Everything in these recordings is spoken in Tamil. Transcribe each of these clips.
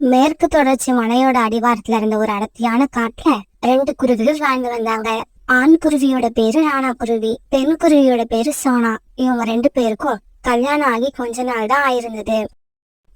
மேற்கு தொடர்ச்சி மலையோட அடிவாரத்துல இருந்த ஒரு அடர்த்தியான காட்டுல 2 குருவிகள் வாழ்ந்து வந்தாங்க. ஆண் குருவியோட பேரு ராணா குருவி, பெண் குருவியோட பேரு சோனா. இவங்க 2 பேருக்கும் கல்யாணம் ஆகி கொஞ்ச நாள் தான் ஆயிருந்தது.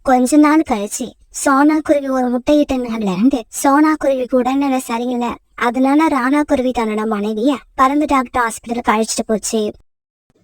கொஞ்ச நாள் கழிச்சு சோனா குருவி ஒரு முட்டையிட்டதுல இருந்து சோனா குருவிக்கு உடல்நிலை சரியில்லை. அதனால ராணா குருவி தன்னோட மனைவிய பறந்து டாக்டர் ஹாஸ்பிட்டலுக்கு அழைச்சிட்டு போச்சு.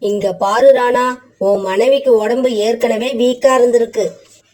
இங்க பாரு ராணா, உன் மனைவிக்கு உடம்பு ஏற்கனவே வீக்கா இருந்திருக்கு.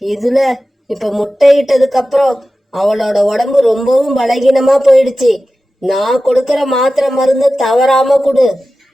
இதுல இப்ப முட்டையிட்டதுக்கு அப்புறம் அவளோட உடம்பு ரொம்பவும் பலகீனமா போயிடுச்சு. நான் கொடுக்கற மாத்திரை மருந்து தவறாம கொடு.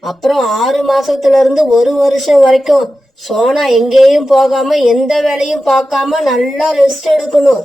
அப்புறம் 6 மாசத்துல இருந்து 1 வருஷம் வரைக்கும் சோனா எங்கேயும் போகாம எந்த வேலையும் பார்க்காம நல்லா ரெஸ்ட் எடுக்கணும்.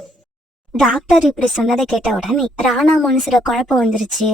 டாக்டர் இப்படி சொன்னதை கேட்ட உடனே ராணா மனசுல குழப்பம் வந்துருச்சு.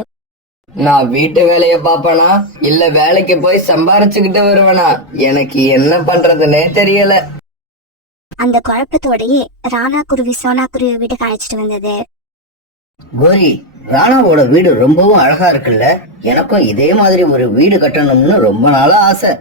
நான் வீட்டு வேலைய பாப்பனா இல்ல வேலைக்கு போய் சம்பாரிச்சுக்கிட்டு வருவேனா? எனக்கு என்ன பண்றதுன்னே தெரியல. அந்த குழப்பத்தோடயே ராணா குருவி சோனா குருவி வீட்டுக்கு அழைச்சிட்டு வந்தது. கோரி, ராணாவோட வீடு ரொம்பவும் அழகா இருக்குல்ல? எனக்கும் இதே மாதிரி ஒரு வீடு கட்டணும்னு ரொம்ப நாளா ஆசை.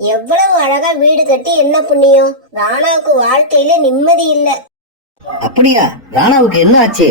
எவ்வளவு அழகா வீடு கட்டி என்ன புண்ணியம்? ராணாவுக்கு வாழ்க்கையில நிம்மதி இல்ல. அப்படியா? ராணாவுக்கு என்ன ஆச்சு?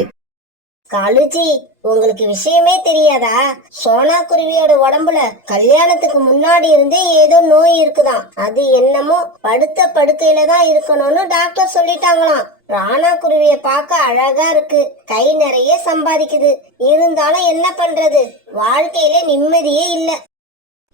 காலுஜி, உங்களுக்கு விஷயமே தெரியாதா? சோனா குருவியோட உடம்புல கல்யாணத்துக்கு முன்னாடி இருந்தே ஏதோ நோய் இருக்குதாம். அது என்னமோ படுத்த படுக்கையில தான் இருக்கணும்னு டாக்டர் சொல்லிட்டாங்களாம். ராணா குருவிய பார்க்க அழகா இருக்கு, கை நிறைய சம்பாதிக்குது. இருந்தாலும் என்ன பண்றது, வாழ்க்கையில நிம்மதியே இல்ல.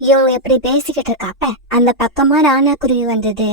இவங்க எப்படி பேசிக்கிட்டு இருக்காப்ப அந்த பக்கமா ராணா குருவி வந்தது.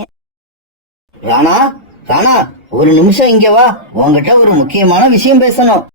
ராணா, ராணா, ஒரு நிமிஷம் இங்க வா. உன்கிட்ட ஒரு முக்கியமான விஷயம் பேசணும்.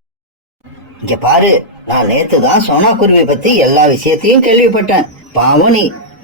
இங்க பாரு, நான் நேத்துதான் சோனா குருவி பத்தி எல்லா விஷயத்தையும் கேள்விப்பட்டேன். பாவம், நீ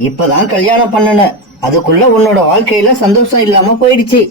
இப்பதான் கல்யாணம் பண்ணன, அதுக்குள்ள உன்னோட வாழ்க்கையில சந்தோஷம் இல்லாம போயிடுச்சு.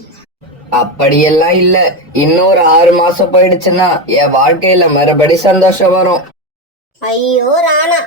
அப்படியெல்லாம் இல்ல. இன்னொரு 6 மாசம் போயிடுச்சுன்னா என் வாழ்க்கையில மறுபடி சந்தோஷம் வரும். ஐயோ ராணா,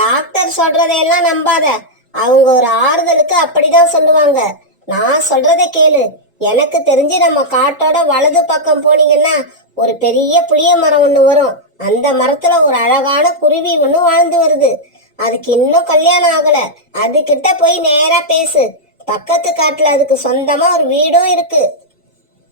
டாக்டர் சொல்றதையெல்லாம் நம்பாத. அவங்க ஒரு ஆறுதலுக்கு அப்படிதான் சொல்லுவாங்க. நான் சொல்றத கேளு. எனக்கு தெரிஞ்சு நம்ம காட்டோட வலது பக்கம் போனீங்கன்னா ஒரு பெரிய புளிய மரம் ஒண்ணு வரும். அந்த மரத்துல ஒரு அழகான குருவி ஒண்ணு வாழ்ந்து வருது. அதுக்கு இன்னும் கல்யாணம் ஆகல. அது கிட்ட போய் நேரா பேசு. பக்கத்து காட்டுல அதுக்கு சொந்தமா ஒரு வீடும் இருக்கு.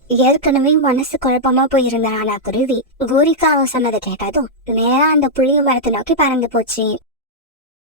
ஏற்கனவே மனசு குழப்பமா போயிருந்த ராணா குருவி கோரிக்காவை சொன்னதை கேட்டதும் நேரா அந்த புளிய மரத்தை நோக்கி பறந்து போச்சு.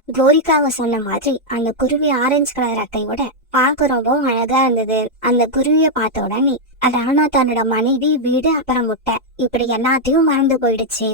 கோரிக்காவை சொன்ன மாதிரி அந்த குருவி ஆரஞ்சு கலர் அட்டையோட பார்க்க ரொம்பவும் அழகா இருந்தது. அந்த குருவிய பார்த்த உடனே ராணா தன்னோட மனைவி, வீடு, அப்புறம் முட்டை இப்படி எல்லாத்தையும் மறந்து போயிடுச்சு.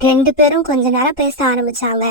2 பேரும் கொஞ்ச நேரம் பேச ஆரம்பிச்சாங்க.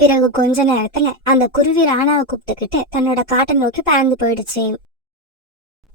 பிறகு கொஞ்ச நேரத்துல அந்த குருவி ராணாவை கூப்பிட்டுக்கிட்டு தன்னோட காட்டை நோக்கி பறந்து போயிடுச்சு.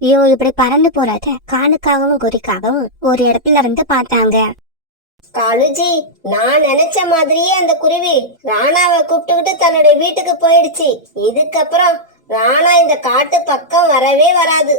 ஐயோ, இப்படி பறந்து போறத காணுக்காகவும் கோரிக்காகவும் ஒரு இடத்துல இருந்து பார்த்தாங்க. காலுஜி, நான் நினைச்ச மாதிரியே அந்த குருவி ராணாவை கூப்பிட்டுக்கிட்டு தன்னோட வீட்டுக்கு போயிடுச்சு. இதுக்கப்புறம் ராணா இந்த காட்டு பக்கம் வரவே வராது.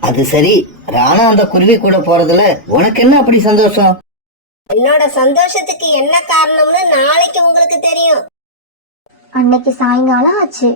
அது சரி, ராணா அந்த குருவி கூட போறதுல உனக்கு என்ன அப்படி சந்தோஷம்? என்னோட சந்தோஷத்துக்கு என்ன காரணம்னு நாளைக்கு உங்களுக்கு தெரியும். அன்னைக்கு சாயங்காலம் ஆச்சு.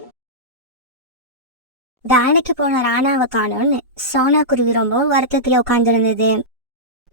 வேலைக்கு போன ராணாவை காணோம்னு சோனா குருவி ரொம்ப வருத்தத்துல உட்கார்ந்துருந்தது.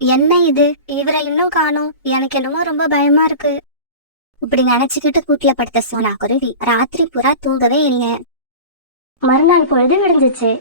என்ன இது, இவரை இன்னும் காணோம், எனக்கு என்னமோ ரொம்ப பயமா இருக்கு. இப்படி நினைச்சுக்கிட்டு கூட்டில படுத்த சோனா குருவி ராத்திரி பூரா தூங்கவே இல்லை. மறுநாள் பொழுது விடிஞ்சிச்சு.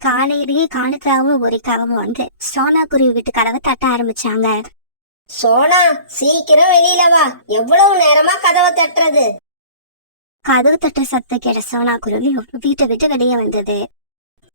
காலையிலேயே காணுக்காகவும் ஒரிக்காகவும் வந்து சோனா குருவி வீட்டு கதவை தட்ட ஆரம்பிச்சாங்க. சோனா, சீக்கிரம் வெளியில வா. எவ்வளவு நேரமா கதவை தட்டுறது? கதவு தட்ட சத்தம் கேட்ட சோனா குருவி வீட்டை விட்டு வெளியே வந்தது.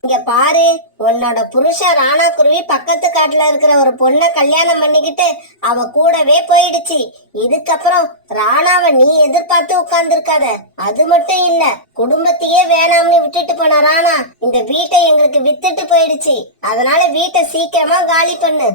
இங்க பாரு, உன்னோட புருஷன் ராணா குருவி பக்கத்து காட்டுல இருக்கிற ஒரு பொண்ணை கல்யாணம் பண்ணிக்கிட்டு அவ கூடவே போயிடுச்சு. இதுக்கப்புறம் ராணாவை நீ எதிர்பார்த்து உட்கார்ந்து இருக்காத. அது மட்டும் இல்ல, குடும்பத்தையே வேணாம்னு விட்டுட்டு போன ராணா இந்த வீட்டை எங்களுக்கு வித்துட்டு போயிடுச்சு. அதனால வீட்டை சீக்கிரமா காலி பண்ணு.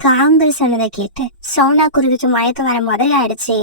காங்கள் சொன்னதை கேட்டு சோனா குருவிக்கு மயக்கம் வர முதல்ல ஆயிடுச்சு.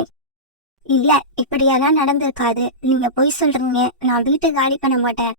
இல்ல, இப்படியெல்லாம் நடந்திருக்காது, நீங்க பொய் சொல்றீங்க, நான் வீட்டை காலி பண்ண மாட்டேன்.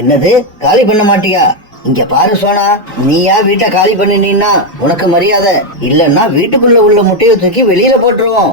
என்னது, காலி பண்ண மாட்டியா? இங்க பாரு சோனா, நீயா வீட்டை காலி பண்ணினா உனக்கு மரியாதை இல்லன்னா வீட்டுக்குள்ள உள்ள முட்டையை தூக்கி வெளியில போட்டுருவோம்.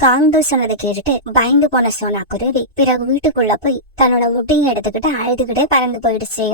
காங்கள் சொன்னதை கேட்டுட்டு பயந்து போன சோனா குருவி பிறகு வீட்டுக்குள்ள போய் தன்னோட முட்டையை எடுத்துக்கிட்டு அழுதுகிட்டே பறந்து போயிடுச்சு.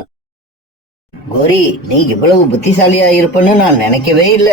கோரி, நீ இவ்வளவு புத்திசாலியா இருப்பன்னு நான் நினைக்கவே இல்ல.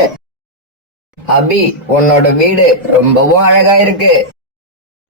அபி, உன்னோட வீடு ரொம்பவும் அழகா இருக்கு.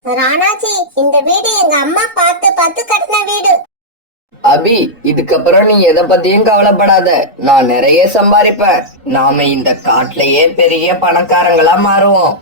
ராணாஜி, இந்த வீடு எங்க அம்மா பார்த்து பார்த்து கட்டின வீடு. அபி, இதுக்கப்புறம் நீ எதை பத்தியும் கவலைப்படாத. நான் நிறைய சம்பாதிப்பேன். நாம இந்த காட்டுலயே பெரிய பணக்காரங்களா மாறுவோம்.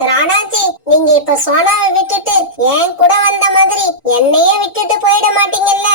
ராணாஜி, நீங்க இப்ப சோனாவை விட்டுட்டு ஏன் கூட வந்த மாதிரி என்னையே விட்டுட்டு போயிட மாட்டீங்கல்ல?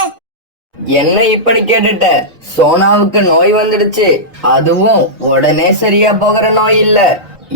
என்ன இப்படி கேட்டுட்ட? சோனாவுக்கு நோய் வந்துடுச்சு. அதுவும் உடனே சரியா போகிற நோய் இல்ல.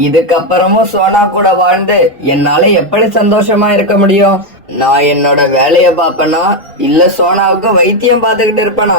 இதுக்கப்புறமும் சோனா கூட வாழ்ந்து என்னால எப்படி சந்தோஷமா இருக்க முடியும்? நான் என்னோட வேலைய பாப்பனா இல்ல சோனாவுக்கு வைத்தியம் பார்த்துக்கிட்டு இருப்பனா?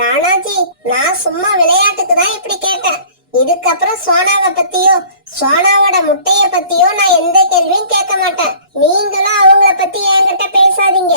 ராணாஜி, நான் சும்மா விளையாட்டுக்கு தான் இப்படி கேட்டேன். இதுக்கப்புறம் சோனாவை பத்தியோ சோனாவோட முட்டைய பத்தியோ நான் எந்த கேள்வியும் கேட்க மாட்டேன். நீங்களும் அவங்கள பத்தி என்கிட்ட பேசாதீங்க.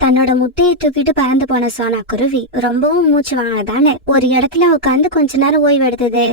தன்னோட முட்டையை தூக்கிட்டு பறந்து போன சோனா குருவி ரொம்பவும் மூச்சு வாங்கினதால ஒரு இடத்துல உட்காந்து கொஞ்ச நேரம் ஓய்வு எடுத்தது.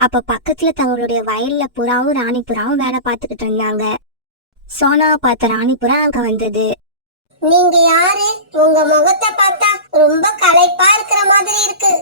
அப்ப பக்கத்துல தங்களுடைய வயல்ல புறாவும் ராணி புறாவும் வேலை பார்த்துக்கிட்டு இருந்தாங்க. சோனாவை பார்த்த ராணி புறா அங்க வந்தது. நீங்க யாரு? உங்க முகத்தை பார்த்தா ரொம்ப களைப்பா இருக்கிற மாதிரி இருக்கு.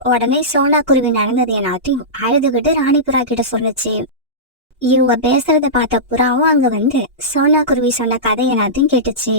உடனே சோனா குருவி நடந்தது எல்லாத்தையும் அழுதுகிட்டு ராணி புறா கிட்ட சொல்லுச்சு. இவங்க பேசுறத பார்த்த புறாவும் அங்க வந்து சோனா குருவி சொன்ன கதை எல்லாத்தையும் கேட்டுச்சு.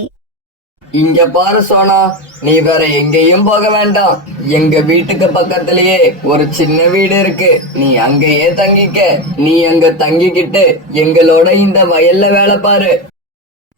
இங்க பாரு சோனா, நீ வேற எங்கேயும் போக வேண்டாம். எங்க வீட்டுக்கு பக்கத்திலேயே ஒரு சின்ன வீடு இருக்கு. நீ அங்கேயே தங்கிக்க. நீ அங்க தங்கிக்கிட்டு எங்களோட இந்த வயல்ல வேலை பாரு.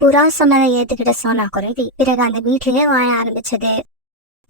புறா சொன்னதை ஏத்துக்கிட்ட சோனா குருவி பிறகு அந்த வீட்லயே வாழ ஆரம்பிச்சது.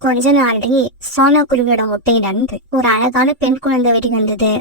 கொஞ்ச நாள்லயே சோனா குருவியோட முட்டையில இருந்து ஒரு அழகான பெண் குழந்தை வெளி வந்தது.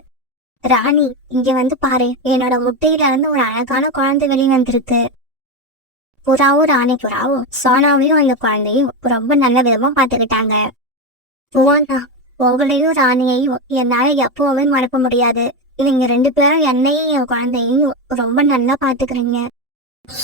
ராணி, இங்க வந்து பாரு, என்னோட முட்டையில இருந்து ஒரு அழகான குழந்தை வெளி வந்திருக்கு. புறாவும் ராணி புறாவும் சோனாவையும் அந்த குழந்தையும் ரொம்ப நல்ல விதமா பாத்துக்கிட்டாங்க. போனா, உங்களையும் ராணியையும் என்னால எப்பவுமே மறக்க முடியாது. இவங்க 2 பேரும் என்னையும் என் குழந்தையையும் ரொம்ப நல்லா பாத்துக்கிறீங்க.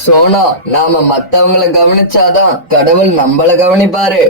சோனா, நாம மத்தவங்களை கவனிச்சாதான் கடவுள் நம்மள கவனிப்பாரு.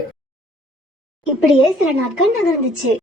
இப்படியே சில நாட்கள் நகர்ந்துச்சு.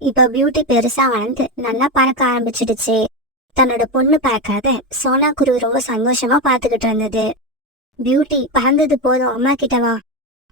இப்ப பியூட்டி பெருசா வளர்ந்து நல்லா பறக்க ஆரம்பிச்சிடுச்சு. தன்னோட பொண்ணு பறக்கிறத சோனா குருவி ரொம்ப சந்தோஷமா பாத்துக்கிட்டு இருந்தது. பியூட்டி, பறந்தது போதும், அம்மா கிட்ட வா.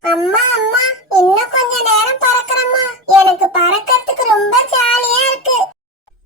அம்மா அம்மா, இன்னும் கொஞ்ச நேரம் பறக்கறம்மா. எனக்கு பறக்கிறதுக்கு ரொம்ப ஜாலியா இருக்கு.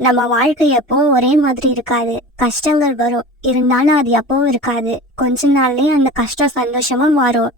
நம்ம வாழ்க்கை எப்பவும் ஒரே மாதிரி இருக்காது. கஷ்டங்கள் வரும், இருந்தாலும் அது எப்பவும் இருக்காது. கொஞ்ச நாள்லயே அந்த கஷ்டம் சந்தோஷமா மாறும்.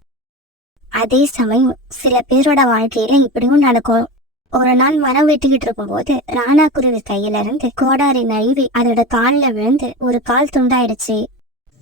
அதே சமயம் சில பேரோட வாழ்க்கையில இப்படியும் நடக்கும். ஒரு நாள் மரம் வெட்டிக்கிட்டு இருக்கும் போது ராணா குருவி கையில இருந்து கோடாரி நழுவி அதோட கால்ல விழுந்து ஒரு கால் துண்டாயிடுச்சு.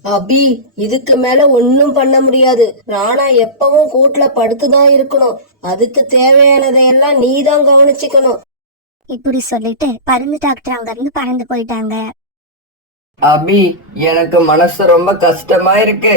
அபி, இதுக்கு மேல ஒன்னும் பண்ண முடியாது. ராணா எப்பவும் கூட்டுல படுத்துதான் இருக்கணும். அதுக்கு தேவையானதையெல்லாம் நீதான் கவனிச்சுக்கணும். இப்படி சொல்லிட்டு பருந்து டாக்டர் அங்க இருந்து பறந்து போயிட்டாங்க. அபி, எனக்கு மனசு ரொம்ப கஷ்டமா இருக்கு.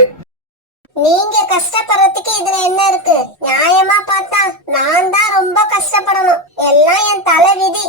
நீங்க கஷ்டப்படுறதுக்கு இதுல என்ன இருக்கு? நியாயமா பார்த்தா நான் தான் ரொம்ப கஷ்டப்படணும். எல்லாம் என் தலை விதி.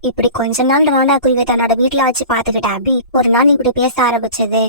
இப்படி கொஞ்ச நாள் ராணா குருவி தன்னோட வீட்டுல வச்சு பாத்துக்கிட்ட அபி ஒரு நாள் இப்படி பேச ஆரம்பிச்சது.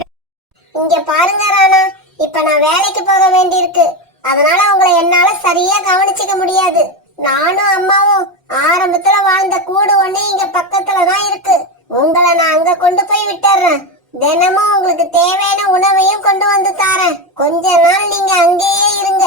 இங்க பாருங்க ராணா, இப்ப நான் வேலைக்கு போக வேண்டியிருக்கு. அதனால உங்களை என்னால சரியா கவனிச்சுக்க முடியாது. நானும் அம்மாவும் ஆரம்பத்துல வாழ்ந்த கூடு ஒண்ணு இங்க பக்கத்துலதான் இருக்கு. உங்களை நான் அங்க கொண்டு போய் விட்டுறேன். தினமும் உங்களுக்கு தேவையான உணவையும் கொண்டு வந்து தாரேன். கொஞ்ச நாள் நீங்க அங்கேயே இருங்க.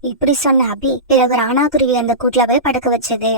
இப்படி சொன்ன அபி பிறகு ராணா குருவி அந்த கூட்டுல போய் படுக்க வச்சது.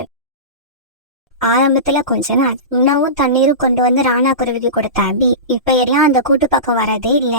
ஆரம்பத்துல கொஞ்ச நாள் உணவும் தண்ணீரும் கொண்டு வந்து ராணா குருவிக்கு கொடுத்த அபி இப்ப எல்லாம் அந்த கூட்டு பக்கம் வரதே இல்ல.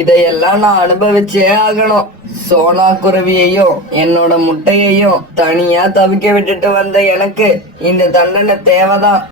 இதையெல்லாம் நான் அனுபவிச்சே ஆகணும். சோனா குருவியையும் என்னோட முட்டையையும் தனியா தவிக்க விட்டுட்டு வந்த எனக்கு இந்த தண்டனை தேவைதான்.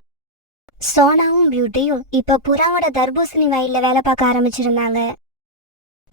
சோனாவும் பியூட்டியும் இப்ப புறாவோட தர்பூசணி வயல்ல வேலை பார்க்க ஆரம்பிச்சிருந்தாங்க.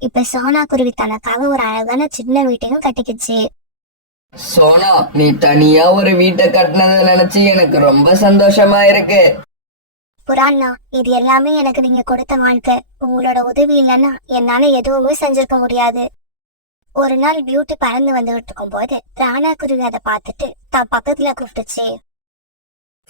இப்ப சோனா குருவி தனக்காக ஒரு அழகான சின்ன வீட்டையும் கட்டிக்கிச்சு. சோனா, நீ தனியா ஒரு வீட்டை கட்டினதை நினைச்சு எனக்கு ரொம்ப சந்தோஷமா இருக்கு. புறாண்ணா, இது எல்லாமே எனக்கு நீங்க கொடுத்த வாழ்க்கை. உங்களோட உதவி இல்லைன்னா என்னால எதுவுமே செஞ்சிருக்க முடியாது. ஒரு நாள் பியூட்டி பறந்து வந்துகிட்டு இருக்கும் போது ராணா குருவி அதை பார்த்துட்டு தான் பக்கத்துல கூப்பிட்டுச்சு.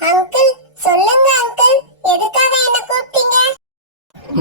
அங்கிள், சொல்லுங்க அங்கிள், எதுக்காக என்ன கூப்பிட்டீங்க?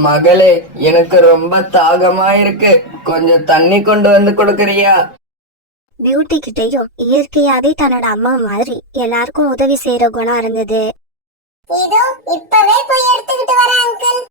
மகளே, எனக்கு ரொம்ப தாகமா இருக்கு. கொஞ்சம் தண்ணி கொண்டு வந்து கொடுக்கறியா? பியூட்டி கிட்டையும் இயற்கையாவே தன்னோட அம்மா மாதிரி எல்லாருக்கும் உதவி செய்யற குணம் இருந்தது. இதோ இப்பவே போய் எடுத்துக்கிட்டு வரேன் அங்கிள்.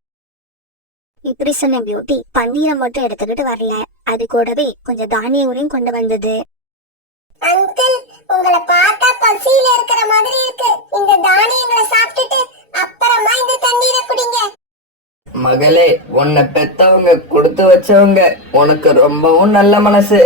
இப்படி சொன்ன பியூட்டி பன்னீரை மட்டும் எடுத்துக்கிட்டு வரல, அது கூடவே கொஞ்சம் தானியங்களையும் கொண்டு வந்தது. அங்கிள், உங்களை பார்த்தா பசியில இருக்கிற மாதிரி இருக்கு. இந்த தானியங்களை சாப்பிட்டுட்டு அப்புறம் மகளே, உன்னை பெத்தவங்க கொடுத்து வச்சவங்க, உனக்கு ரொம்பவும் நல்ல மனசு.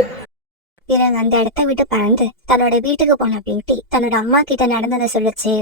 பிறகு அந்த இடத்த விட்டு பறந்து தன்னோட வீட்டுக்கு போன பியூட்டி தன்னோட அம்மா கிட்ட நடந்ததை சொல்லுச்சு.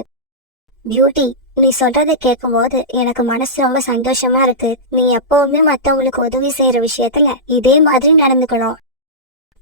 பியூட்டி, நீ சொல்றதை கேட்கும் போது எனக்கு மனசு ரொம்ப சந்தோஷமா இருக்கு. நீ எப்பவுமே மத்தவங்களுக்கு உதவி செய்யற விஷயத்துல இதே மாதிரி நடந்துக்கணும்.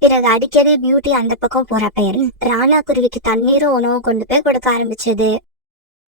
பிறகு அடிக்கடி பியூட்டி அந்த பக்கம் போறப்ப ராணா குருவிக்கு தண்ணீரும் உணவும் கொண்டு போய் கொடுக்க ஆரம்பிச்சது.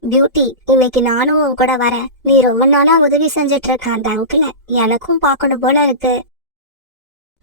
பியூட்டி, இன்னைக்கு நானும் உன் கூட வரேன். நீ ரொம்ப நாளா உதவி செஞ்சிட்டு இருக்க அந்த அங்கிள எனக்கும் பார்க்கணும் போல இருக்கு.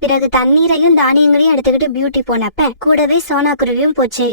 பிறகு தண்ணீரையும் தானியங்களையும் எடுத்துக்கிட்டு பியூட்டி போனப்ப கூடவே சோனா குருவியும் போச்சு.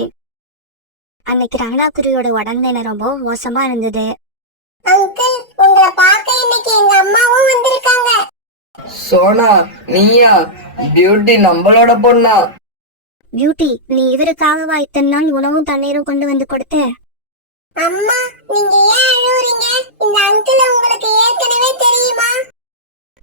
அன்னைக்கு ராணா குருவியோட உடல்நிலை ரொம்ப மோசமா இருந்தது. அங்கிள், உங்களை பார்க்க இன்னைக்கு எங்க அம்மாவும் வந்திருக்காங்க. சோனா, நீயா? பியூட்டி நம்மளோட பொண்ணா? பியூட்டி, நீ இவருக்காகவா இத்தனை நாள் உணவும் தண்ணீரும் கொண்டு வந்து கொடுத்த? அம்மா, நீங்க ஏன் அழுவுறீங்க? இந்த அங்கிள் உங்களுக்கு ஏற்கனவே தெரியுமா?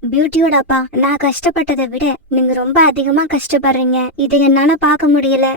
பியூட்டியோட அப்பா, நான் கஷ்டப்பட்டதை விட நீங்க ரொம்ப அதிகமா கஷ்டப்படுறீங்க. இதை என்னால பார்க்க முடியல.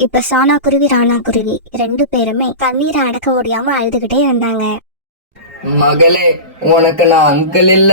இப்ப சோனா குருவி ராணா குருவி 2 பேருமே தண்ணீரை அடக்க முடியாம அழுதுகிட்டே இருந்தாங்க. மகளே, உனக்கு நான் அங்கிள் இல்ல,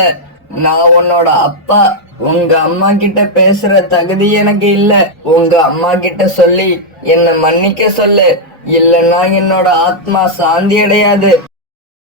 நான் உன்னோட அப்பா. உங்க அம்மா கிட்ட பேசுற தகுதி எனக்கு இல்ல. உங்க அம்மா கிட்ட சொல்லி என்ன மன்னிக்க சொல்லு, இல்லன்னா என்னோட ஆத்மா சாந்தி அடையாது.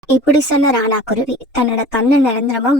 இப்படி சொன்ன ராணா குருவி தன்னோட கண்ணை நிரந்தரமா